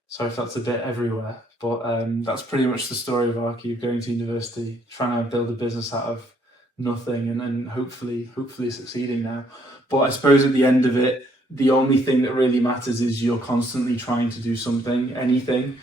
Sorry if that's a bit everywhere, but that's pretty much the story of Arcube, going to university, trying to build a business out of nothing, and hopefully succeeding now. But I suppose at the end of it, the only thing that really matters is you're constantly trying to do something, anything.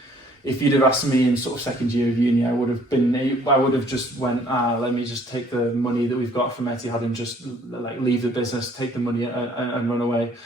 If you'd have asked me in sort of second year of uni, I would have just went, let me just take the money that we've got from Etihad and just like leave the business, take the money and run away.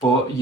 But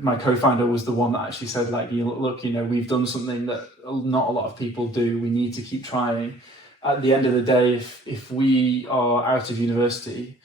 my co-founder was the one that actually said, like, look, we've done something that not a lot of people do. We need to keep trying. At the end of the day, if we are out of university,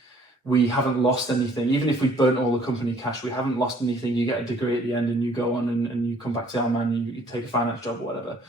we haven't lost anything. Even if we burnt all the company cash, we haven't lost anything. You get a degree at the end and you go on and you come back to Alman, you take a finance job or whatever.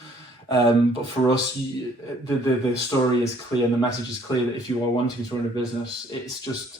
But for us, the story is clear and the message is clear that if you are wanting to run a business,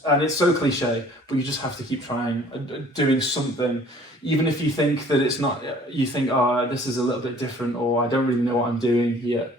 and it's so cliche, but you just have to keep trying, doing something. Even if you think that it's not, you think, this is a little bit different, or I don't really know what I'm doing here.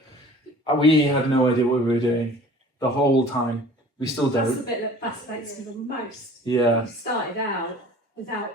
We had no idea what we were doing the whole time. We still don't. That's the bit that fascinates me the most. Yeah. You started out without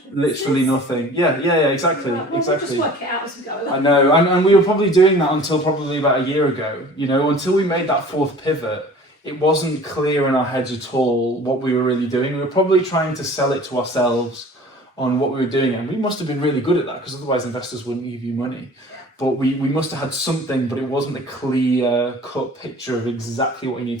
literally nothing. Yeah, exactly. We'll just work it out as we go along. I know, and we were probably doing that until probably about a year ago. Until we made that fourth pivot, it wasn't clear in our heads at all what we were really doing. We were probably trying to sell it to ourselves on what we were doing, and we must have been really good at that, because otherwise investors wouldn't give you money. But we must have had something, but it wasn't a clear-cut picture of exactly what you need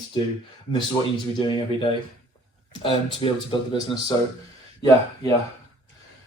to do, and this is what you need to be doing every day to be able to build the business. So, yeah.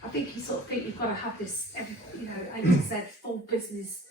I think you sort of think you've got to have this, A to Z full business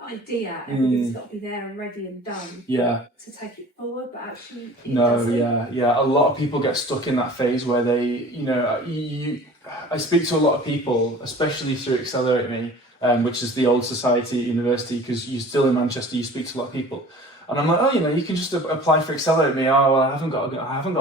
idea. Everything's got to be there and ready and done. Yeah. To take it forward, but actually, A lot of people get stuck in that phase where they, I speak to a lot of people, especially through Accelerate Me, which is the old society at university, because you're still in Manchester, you speak to a lot of people. And I'm like, you can just apply for Accelerate Me. Oh, well, I haven't got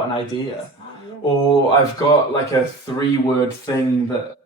an idea. Or I've got like a 3-word thing that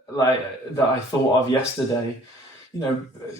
I thought of yesterday.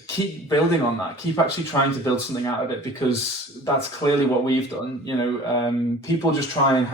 Keep building on that. Keep actually trying to build something out of it, because that's clearly what we've done. People just try and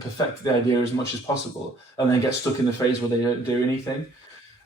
perfect the idea as much as possible, and then get stuck in the phase where they don't do anything.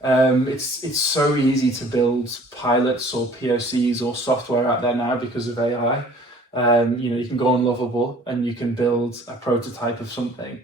It's so easy to build pilots or POCs or software out there now because of AI. You can go on Lovable and you can build a prototype of something.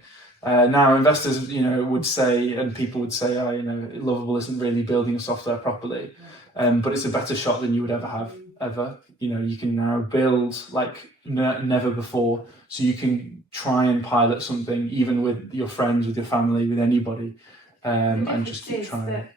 Now investors, would say, and people would say, Lovable isn't really building software properly, but it's a better shot than you would ever have, ever. You can now build like never before, so you can try and pilot something even with your friends, with your family, with anybody, and just keep trying.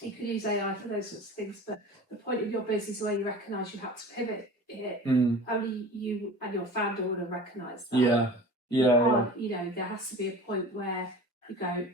You could use AI for those sorts of things, but the point of your business where you recognise you have to pivot it, only you and your founder would have recognised that. Yeah. There has to be a point where you go,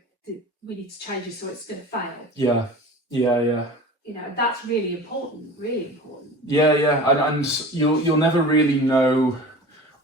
we need to change it, so it's going to fail. Yeah. Yeah. You know, that's really important, really important. Yeah. And you'll never really know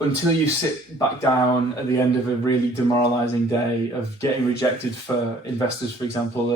until you sit back down at the end of a really demoralizing day of getting rejected for investors, for example,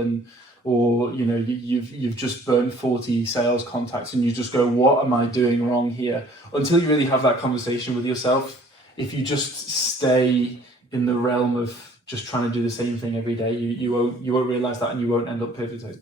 or you know, you've just burnt 40 sales contacts and you just go, what am I doing wrong here? Until you really have that conversation with yourself, if you just stay in the realm of just trying to do the same thing every day, you won't realize that, and you won't end up pivoting.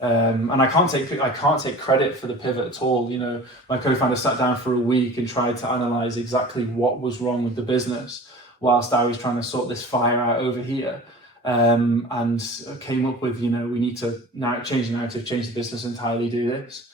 And I can't take credit for the pivot at all. You know, my co-founder sat down for a week and tried to analyze exactly what was wrong with the business whilst I was trying to sort this fire out over here. And came up with, you know, we need to now change the narrative, change the business entirely, do this.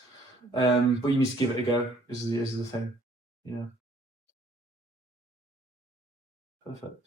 But you need to give it a go, is the thing. Yeah. Perfect.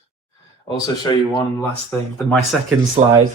I'll also show you one last thing. My second slide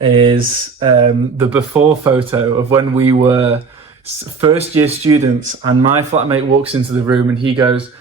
is the before photo of when we were first year students, and my flatmate walks into the room and he goes,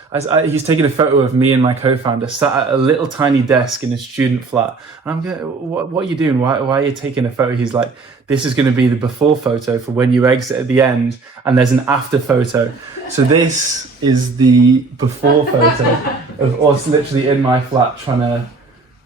he's taking a photo of me and my co-founder sat at a little tiny desk in a student flat, and I'm going, what are you doing? Why are you taking a photo? He's like, this is going to be the before photo for when you exit at the end, and there's an after photo. So this is the before photo of us literally in my flat trying to,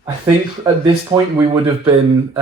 I think at this point we would have been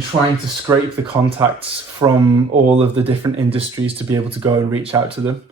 trying to scrape the contacts from all of the different industries to be able to go and reach out to them.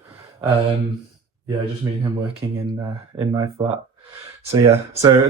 Just me and him working in my flat. So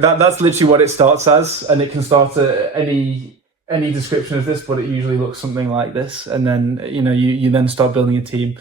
that's literally what it starts as, and it can start at any description of this, but it usually looks something like this, and then you then start building a team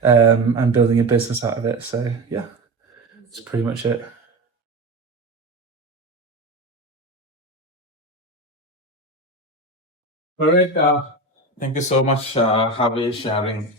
and building a business out of it. So yeah, that's pretty much it. All right. Thank you so much, Harvey, sharing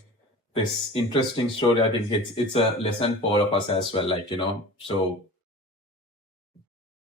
this interesting story. I think it's a lesson for all of us as well. So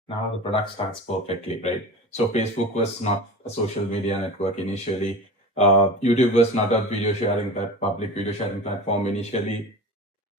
now the product starts perfectly, right? So Facebook was not a social media network initially. YouTube was not a public video sharing platform initially.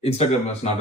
Instagram was not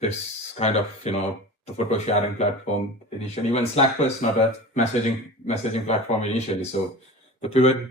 this kind of the photo sharing platform initially. Even Slack was not a messaging platform initially. So the pivot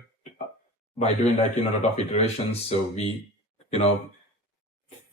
by doing a lot of iterations. So we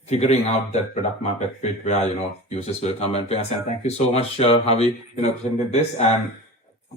figuring out that product market fit where users will come and pay us. And thank you so much, Harvey, presented this, and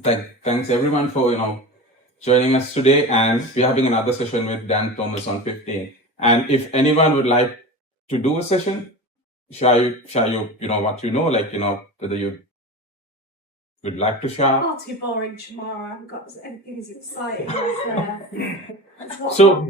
thanks everyone for joining us today. And we're having another session with Dan Thomas on 15. And if anyone would like to do a session, share what whether you would like to share. Far too boring tomorrow. I haven't got anything as exciting as So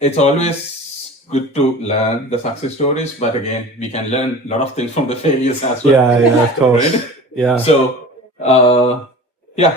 it's always good to learn the success stories, but again, we can learn a lot of things from the failures as well. Yeah, of course. Right? Yeah. So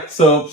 so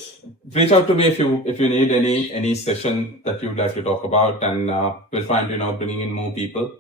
reach out to me if you need any session that you would like to talk about, and we'll find bringing in more people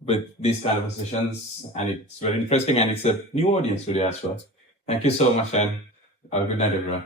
with these kind of sessions, and it's very interesting, and it's a new audience today as well. Thank you so much, and have a good night, everyone.